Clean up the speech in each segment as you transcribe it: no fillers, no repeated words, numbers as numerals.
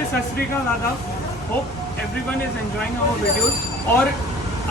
नमस्ते, सत श्री अकाल, आदाब। Hope everyone is enjoying our videos. और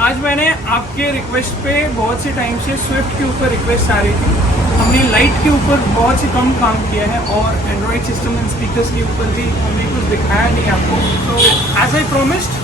आज मैंने आपके रिक्वेस्ट पे बहुत से टाइम से स्विफ्ट के ऊपर रिक्वेस्ट आ रही थी। हमने लाइट के ऊपर बहुत से कम काम किया है और एंड्रॉयड सिस्टम एंड स्पीकर्स के ऊपर भी हमने कुछ दिखाया नहीं आपको। तो एज आई प्रोमिस्ड,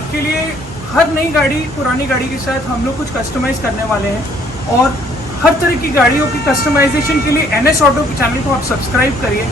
आपके लिए हर नई गाड़ी पुरानी गाड़ी के साथ हम लोग कुछ कस्टमाइज करने वाले हैं और हर तरह की गाड़ियों की कस्टमाइजेशन के लिए NS ऑटो के चैनल को आप सब्सक्राइब करिए।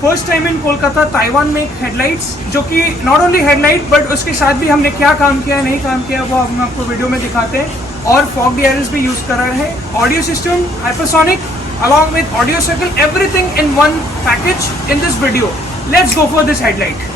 First time in Kolkata Taiwan में हेडलाइट्स, जो कि नॉट ओनली हेडलाइट बट उसके साथ भी हमने क्या काम किया नहीं काम किया वो हम आपको वीडियो में दिखाते हैं। और फॉग DRLs भी यूज़ कर रहे हैं, audio system hypersonic along with audio circle, everything in one package in this video. Let's go for this headlight.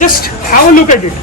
Just have a look at it.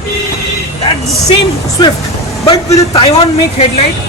That's the same Swift but with a Taiwan make headlight.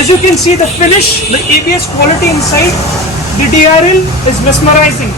As you can see, the finish, the ABS quality inside, the DRL is mesmerizing.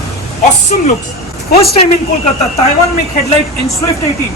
Awesome looks. First time in Kolkata, Taiwan make headlight in Swift 18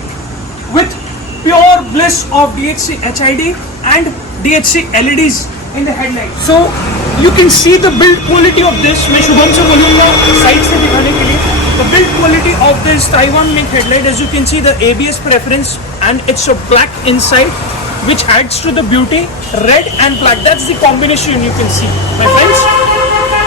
with pure bliss of DHC HID and DHC LEDs in the headlight. So you can see the build quality of this. मैं शुभम से बोलूँगा side से दिखाने के लिए. The build quality of this Taiwan make headlight, as you can see the ABS preference and it's a black inside, which adds to the beauty. Red and black, that's the combination you can see, my friends.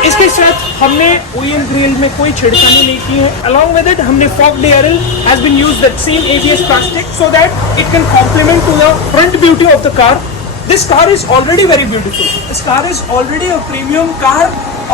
इसके साथ हमने OEM grill में कोई छिड़कानी नहीं की है. Along with it, हमने fog DRL has been used that same ABS plastic so that it can complement to the front beauty of the car. This car is already very beautiful. This car is already a premium car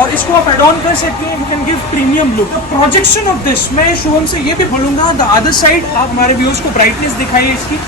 और इसको आप add on कर सकते हैं. You can give premium look. The projection of this, मैं शुभम से ये भी बोलूँगा, the other side आप हमारे व्यूअर्स को ब्राइटनेस दिखाइए इसकी.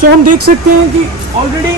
सो हम देख सकते हैं कि ऑलरेडी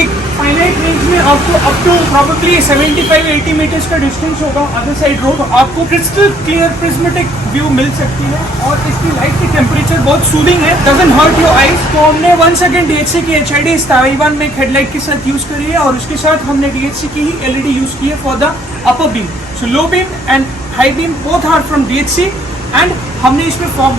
एक फाइनाइट रेंज में आपको अप टू प्रॉबेबली 75-80 मीटर्स का डिस्टेंस होगा अदर साइड रोड. आपको क्रिस्टल क्लियर प्रिज्मेटिक व्यू मिल सकती है और इसकी लाइट की टेम्परेचर बहुत सूदिंग है, डजंट हर्ट योर आईज. तो हमने 1 सेकंड DHC की HID ताइवान में हेडलाइट के साथ यूज करी है और उसके साथ हमने DHC की ही LED यूज की है for the upper beam. So low beam and high beam both are from DHC and हमने इसमें फॉग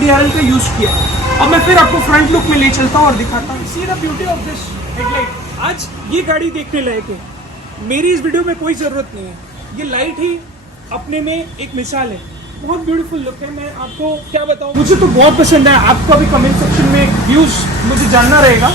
DRL का यूज किया. अब मैं फिर आपको फ्रंट लुक में ले चलता हूँ और दिखाता हूँ. See the beauty of this headlight. आज ये गाड़ी देखने लायक है. मेरी इस वीडियो में कोई ज़रूरत नहीं है. ये लाइट ही अपने में एक मिसाल है. बहुत ब्यूटीफुल लुक है. मैं आपको क्या बताऊँ, मुझे तो बहुत पसंद है. आपको अभी कमेंट सेक्शन में व्यूज मुझे जानना रहेगा.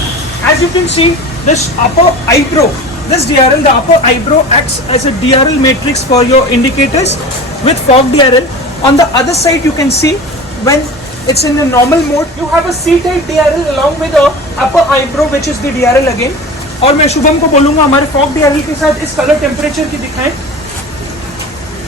As you can see this upper eyebrow, this DRL, the upper eyebrow acts as a DRL matrix for your indicators with fog DRL. On the other side you can see when it's in a normal mode you have a C-type DRL along with a upper eyebrow which is the DRL again. और मैं शुभम को बोलूँगा हमारे fog DRL के साथ इस colour temperature की दिखाएं.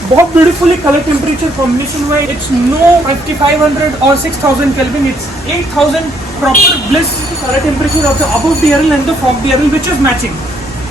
बहुत ब्यूटीफुली कलर टेम्परेचर कॉम्बिनेशन हुआ है. इट्स नो 5500 और 6000 Kelvin, it's 8000 proper bliss colour temperature of the above DRL and the fog DRL which is matching.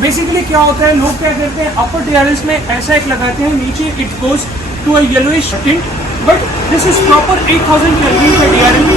Basically क्या होता है, लोग क्या करते हैं अपर DRLs में ऐसा एक लगाते हैं, नीचे it goes to a yellowish tint, but this is proper 8000 Kelvin का DRL.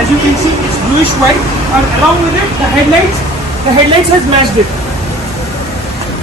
As you can see it's bluish white और along with it the headlights has matched it.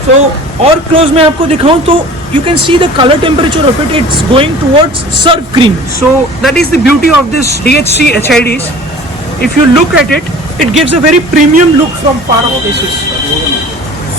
So और क्लोज में आपको दिखाऊं तो you can see the color temperature of it, it's going towards surf green. So that is the beauty of this DHC HIDs. If you look at it, it gives a very premium look from far off places.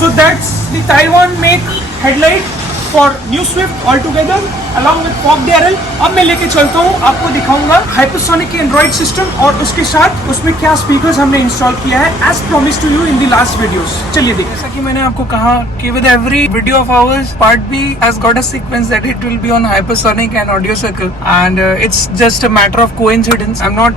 So that's the Taiwan make headlight for new Swift altogether along with fog DRL. अब मैं लेके चलता हूँ, आपको दिखाऊंगा hypersonic की Android system और उसके साथ उसमें क्या स्पीकर्स हमने इंस्टॉल किया है as promise to you in the last videos. चलिए देखिए. जैसा कि मैंने आपको कहा कि with every video of ours part B has got a sequence that it will be on hypersonic and audio circle and it's just a matter of coincidence. I am not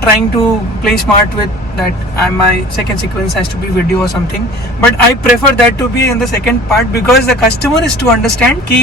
trying to play smart with that my second sequence has to be video or something, but I prefer that to be in the second part because the customer is to understand कि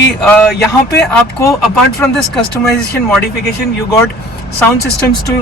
यहाँ पे आपको apart from this customization modification you got sound systems to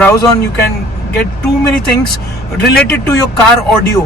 browse on. You can get too many things related to your car audio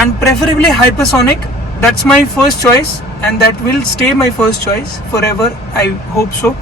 and preferably hypersonic. That's my first choice and that will stay my first choice forever, I hope so.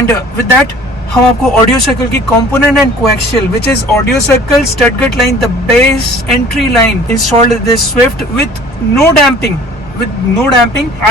And with that हम आपको audio circle की component and coaxial which is audio circle studgut line, the base entry line installed this Swift with no damping.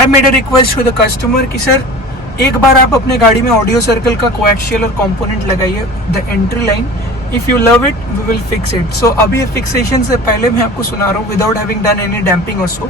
I made a request to the customer कि sir एक बार आप अपने गाड़ी में ऑडियो सर्कल का coaxial और कंपोनेंट लगाइए, the entry line, if you love it we will fix it. So अभी फिक्सेशन से पहले मैं आपको सुना रहा हूँ without having done any damping और सो।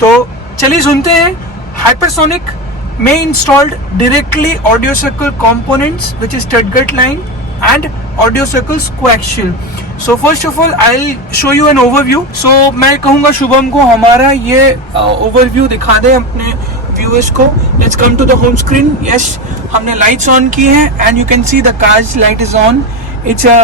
तो चलिए सुनते हैं। हाइपरसोनिक में installed directly audio circle components which is studgut line and audio circles coaxial. So first of all I will show you an overview. So मैं कहूँगा शुभम को हमारा ये ओवरव्यू दिखा दे अपने व्यूअर्स को। Let's come to the home screen. Yes, हमने lights on की है and you can see the car's light is on. It's a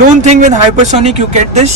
known thing with hypersonic, you get this.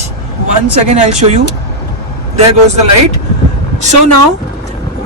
Once again I'll show you. There goes the light. So now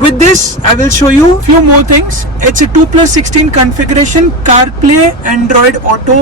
with this I will show you few more things. It's a 2+16 configuration, CarPlay, Android Auto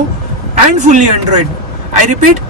and fully Android. I repeat,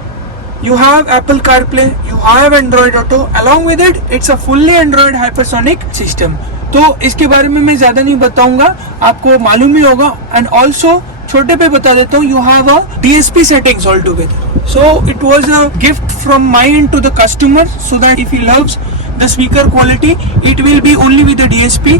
you have Apple CarPlay, you have Android Auto, along with it it's a fully Android hypersonic system. तो इसके बारे में मैं ज्यादा नहीं बताऊंगा, आपको मालूम ही होगा। एंड ऑल्सो छोटे पे बता देता हूँ, you have a DSP settings all together. So it was a gift from my end to the customer, so that if he loves the speaker quality, it will be only with the DSP.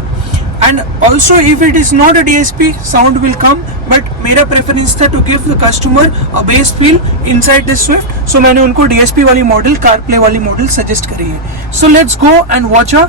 And also if it is not a DSP, sound will come. But मेरा preference था to give the customer a bass feel inside this Swift. So मैंने उनको DSP वाली model, CarPlay वाली model suggest करी है। So let's go and watch a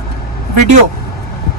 video.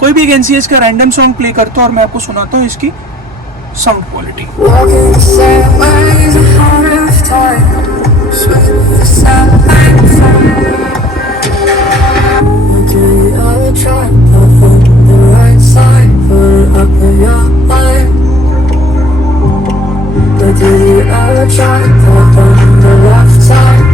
कोई भी एक NCS का रैंडम सॉन्ग प्ले करता हूँ और मैं आपको सुनाता हूँ इसकी साउंड क्वालिटी।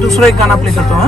दूसरा एक गाना प्ले करता हूँ।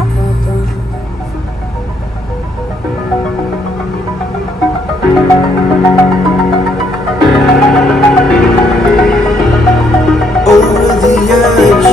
Over the edge,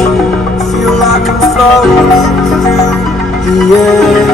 feel like I'm floating through the air.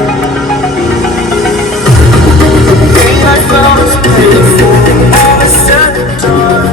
The pain I felt is paid for, all is said and done.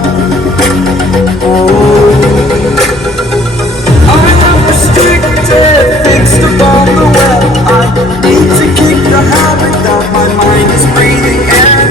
I'm restricted, fixed upon the web. I need to kick the habit that my mind is breathing in.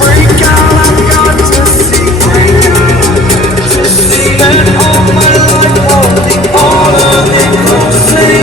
Break out, I've got to see. Spent all my life holding all of it closely.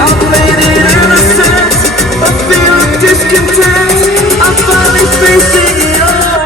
I played it innocent, a feel of discontent. I'm finally facing it all,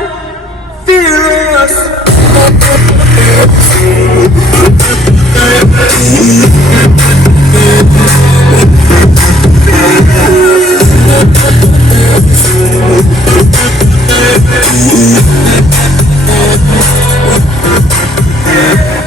fearless.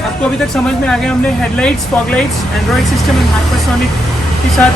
आपको अभी तक समझ में आ गया हमने headlights, fog lights, Android system and hypersonic के साथ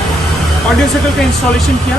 audio circle का इंस्टॉलेशन किया।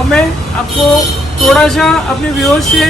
अब मैं आपको थोड़ा सा अपने व्यूअर्स से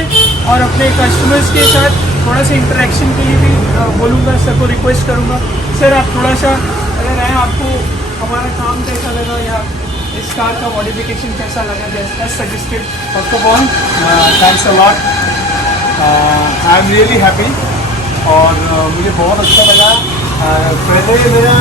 और अपने कस्टमर्स के साथ थोड़ा सा इंटरेक्शन के लिए भी बोलूँगा, सर को रिक्वेस्ट करूँगा। सर आप थोड़ा सा अगर है, आपको हमारा काम कैसा लगा या इस कार का मॉडिफिकेशन कैसा लगा जैसा suggested? First of all thanks a lot, I am really happy और मुझे बहुत अच्छा लगा। पहले मेरा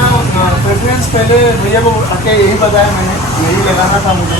प्रेफरेंस पहले भैया को आके यही बताया, मैंने यही लगाना था मुझे।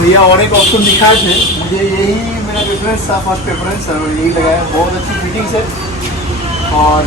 भैया और एक ऑप्शन दिखाए थे, मुझे यही मेरा प्रेफरेंस था, फर्स्ट प्रेफरेंस और यही लगाया। बहुत अच्छी फिटिंग्स है। और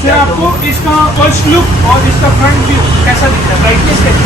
सर आपको इसका फर्स्ट लुक और इसका फ्रंट व्यू कैसा दिख रहा है? ब्राइटनेस कैसी?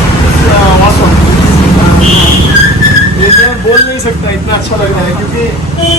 ये मैं बोल नहीं सकता, इतना अच्छा लग रहा है क्योंकि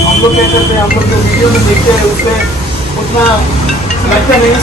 हम लोग क्या करते हैं, हम लोग जो वीडियो में देखते हैं उसमें उतना लगता नहीं,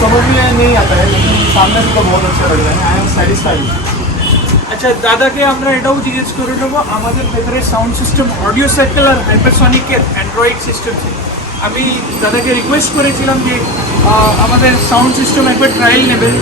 समझ में नहीं आता है, लेकिन सामने से तो बहुत अच्छा लग रहा है। I am satisfied. আচ্ছা দাদাকে আমরা এটাও জিজ্ঞেস করে নেবো আমাদের ভেতরে সাউন্ড সিস্টেম অডিও সার্কেল আর হাইপারসনিকের অ্যান্ড্রয়েড সিস্টেম থেকে। আমি দাদাকে রিকোয়েস্ট করেছিলাম যে আমাদের সাউন্ড সিস্টেম একবার ট্রায়াল নেবেন।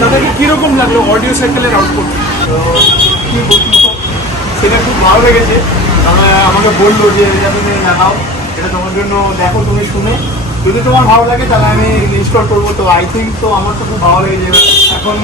দাদাকে কীরকম লাগলো অডিও সার্কেলের আউটপুট? तो সেটা খুব ভালো লেগেছে। আমাকে বললো যে এটা তুমি দেখাও, এটা তোমার জন্য দেখো, তুমি শুনে যদি তোমার ভালো লাগে তাহলে আমি ইনস্টল করবো। তো আই থিঙ্ক তো আমার তো খুব ভালো লেগেছে। এখন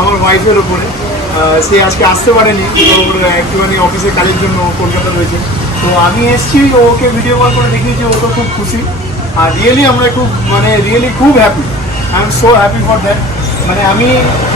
আমার ওয়াইফের ওপরে, সে আজকে আসতে পারেনি, ওর একটুখানি অফিসের কাজের জন্য কলকাতা রয়েছে। তো আমি এসেছি, ওকে ভিডিও কল করে দেখিয়েছি, ও তো খুব খুশি। আর রিয়েলি আমরা খুব রিয়েলি খুব happy, I am so happy for that. আমি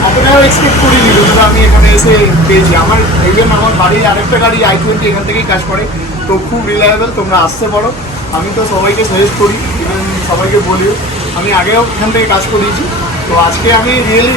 এতটাও এক্সপেক্ট করিনি যতটা আমি এখানে এসে পেয়েছি। আমার ইভেন আমার বাড়ির আরেকটা গাড়ি i20 এখান থেকেই কাজ করে, তো খুব রিলায়েবল, তোমরা আসতে পারো। আমি তো সবাইকে সাজেস্ট করি, ইভেন সবাইকে বলিও, আমি আগেও এখান থেকে কাজ করিয়েছি। তো আজকে আমি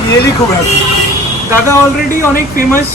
রিয়েলি খুব হ্যাপি। দাদা অলরেডি অনেক ফেমাস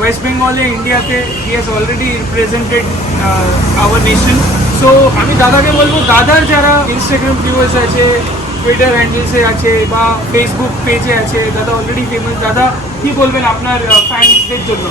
ওয়েস্ট বেঙ্গলে, ইন্ডিয়াতে। He has already represented hour nation. So আমি দাদাকে বলবো, দাদার যারা ইনস্টাগ্রাম ভিউয়ার্স আছে, টুইটার হ্যান্ডেলসে আছে বা ফেসবুক পেজে আছে, দাদা অলরেডি ফেমাস। দাদা কি বলবেন আপনার ফ্যান্সদের জন্য?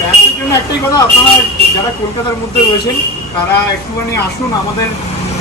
ফ্যান্সদের জন্য একটাই কথা, আপনারা যারা কলকাতার মধ্যে রয়েছেন তারা একটুখানি আসুন আমাদের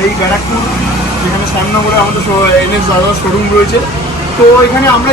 এই ব্যারাকপুর, যেখানে শ্যামনগরে আমাদের NS দাদার শোরুম রয়েছে। তো এখানে আমরা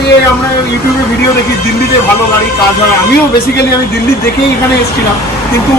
ইউটিউবে ভিডিও দেখি, দিল্লিতে ভালো গাড়ি কাজ হয়। আমিও বেসিক্যালি আমি দিল্লি দেখেই এখানে এসেছিলাম, কিন্তু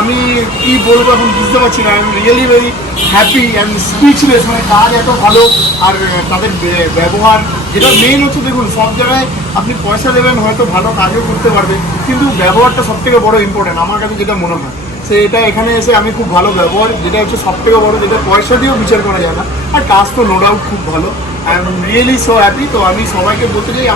আমি কি বলবো এখন বুঝতে পারছি না। I am really very happy and speechless. কাজ এত ভালো, আর তাদের ব্যবহার, যেটা মেন হচ্ছে, দেখুন সব জায়গায় আপনি পয়সা দেবেন, হয়তো ভালো কাজও করতে পারবে, কিন্তু ব্যবহারটা সব থেকে বড় ইম্পর্টেন্ট আমার কাছে যেটা মনে হয়। সেটা এখানে এসে আমি খুব ভালো ব্যবহার, যেটা হচ্ছে সব থেকে বড়ো, যেটা পয়সা দিয়েও বিচার করা যায় না। আর কাজ তো নো ডাউট খুব ভালো। I am really so happy. তো আমি সবাইকে বলতে চাই,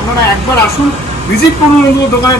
আপনারা একবার আসুন, ভিজিট করুন। দোকানে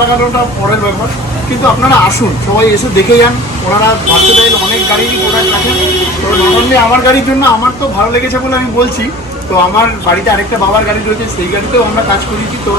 লাগানোটা পরের ব্যাপার, কিন্তু আপনারা আসুন, সবাই এসে দেখে যান। ওনারা ভাবতে চাইলে অনেক গাড়িরই প্রোডাক্ট রাখেন। তো নর্মালি আমার গাড়ির জন্য আমার তো ভালো লেগেছে বলে আমি বলছি। তো আমার বাড়িতে আরেকটা বাবার গাড়ি রয়েছে, সেই গাড়িতেও আমরা কাজ করেছি। তো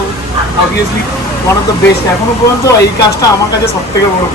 obviously one of the best. এখনও পর্যন্ত এই কাজটা আমার কাছে সব থেকে বড়।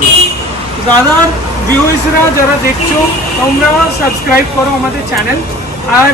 দাদার ভিউয়ার্সরা যারা দেখছো, তোমরা সাবস্ক্রাইব করো আমাদের চ্যানেল। আর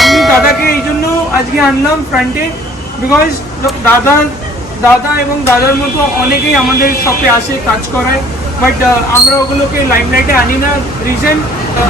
আমি দাদাকে এই জন্য আজকে আনলাম ফ্রন্টে, বিকজ দাদা এবং দাদার মতো অনেকেই আমাদের শপে আসে, কাজ করায়, বাট আমরা ওগুলোকে লাইমলাইটে আনি না। রিজন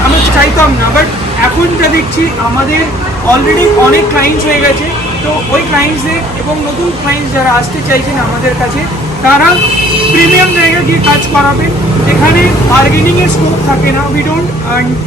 আমরা চাইতাম না, বাট এখন যা দেখছি আমাদের অলরেডি অনেক ক্লায়েন্টস হয়ে গেছে। তো ওই ক্লায়েন্টসদের এবং নতুন ক্লায়েন্টস যারা আসতে চাইছেন আমাদের কাছে, তারা প্রিমিয়াম জায়গায় গিয়ে কাজ করাবেন, যেখানে বার্গেনিংয়ের স্কোপ থাকে না। We don't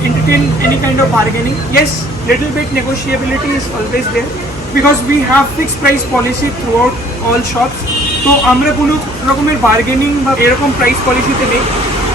entertain any kind of bargaining. Yes, little bit negotiability is always there because we have fixed price policy throughout all shops. তো আমরা কোনো রকমের বার্গেনিং বা এরকম প্রাইস পলিসিতে নেই।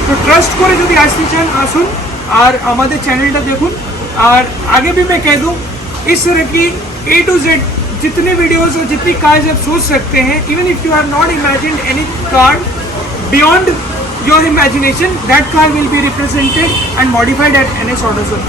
তো ট্রাস্ট করে যদি আসতে চান আসুন, আর আমাদের চ্যানেলটা দেখুন। আর आगे भी मैं कह दूँ, इस तरह की A to Z जितने वीडियोस और जितनी कार्स आप सोच सकते हैं, even if you have not imagined any car beyond your imagination, that car will be represented and modified at NS AutoZone।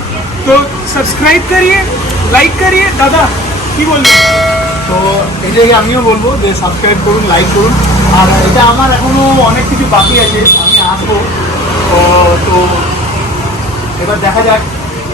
तो सब्सक्राइब करिए, लाइक करिए। दादा কি বলবেন? তো এটাই আমিও বলবো যে সাবস্ক্রাইব করুন, লাইক করুন। আর এটা আমার এখনও অনেক কিছু বাকি আছে, আমি আসবো। তো এবার দেখা যাক,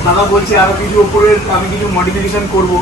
দাদা বলছে আরও কিছু ওপরের আমি কিছু মডিফিকেশান করবো,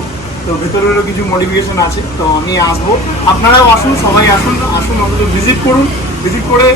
তো ভেতরেরও কিছু মডিফিকেশান আছে। তো আমি আসবো, আপনারাও আসুন, সবাই আসুন অন্তত ভিজিট করুন। ভিজিট করে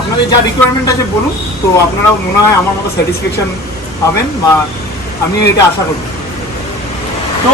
আপনাদের যা রিকোয়ারমেন্ট আছে বলুন, তো আপনারাও মনে হয় আমার মতো স্যাটিসফ্যাকশান পাবেন, বা আমি এটা আশা করি। तो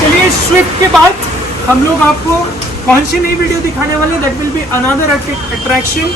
चलिए, स्विफ्ट के बाद हम लोग आपको कौन सी नई वीडियो दिखाने वाले, that will be another attraction.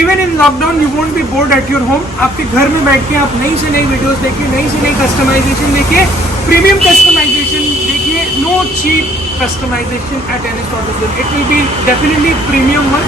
Even in lockdown you won't be board at your home. आपके घर में बैठ के आप नई से नई वीडियोस देखिए, नई से नई कस्टमाइजेशन देखिए, प्रीमियम कस्टमाइजेशन देखिए। No cheap customization at NS AutoZone. It will be definitely premium one.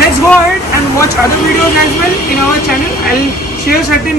Let's go ahead and watch other videos as well in our channel. I'll share certain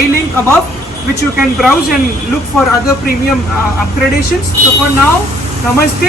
I link above, which you can browse and look for other premium upgradations. So for now, namaste,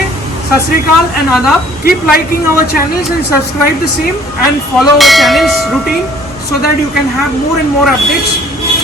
sat sri akal and adab. Keep liking our channels and subscribe the same, and follow our channel's routine so that you can have more and more updates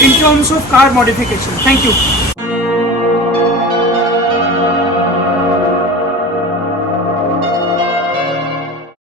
in terms of car modification. Thank you.